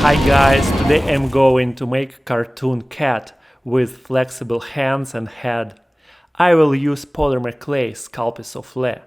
Hi guys, today I'm going to make a cartoon cat with flexible hands and head. I will use Polymer Clay Sculpey Souffle.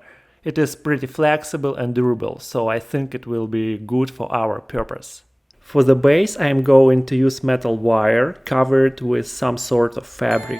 It is pretty flexible and durable, so I think it will be good for our purpose. For the base I am going to use metal wire covered with some sort of fabric.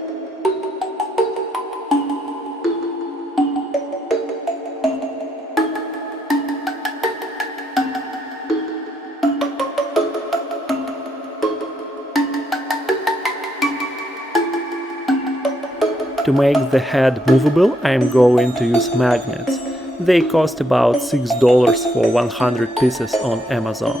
To make the head movable, I am going to use magnets. They cost about $6 for 100 pieces on Amazon.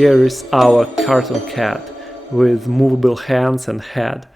Here is our cartoon cat with movable hands and head.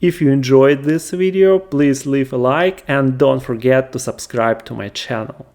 If you enjoyed this video, please leave a like and don't forget to subscribe to my channel.